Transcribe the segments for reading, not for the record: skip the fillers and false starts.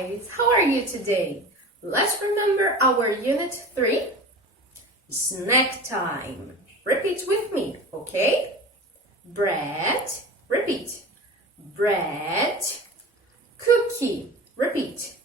guys, how are you today? Let's remember our unit 3, snack time. Repeat with me, okay? Bread, repeat. Bread, cookie, repeat.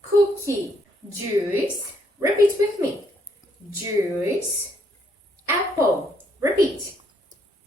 Cookie, juice, repeat with me. Juice, apple, repeat.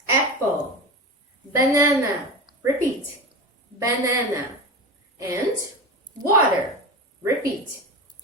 Apple, banana, repeat. Banana. And water, repeat.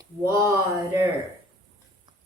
Water.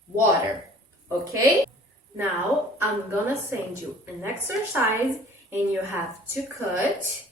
Water. Okay? Now I'm gonna send you an exercise and you have to cut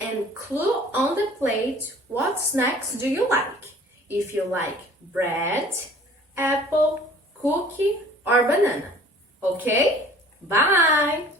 and clue on the plate what snacks do you like. If you like bread, apple, cookie or banana. Okay? Bye!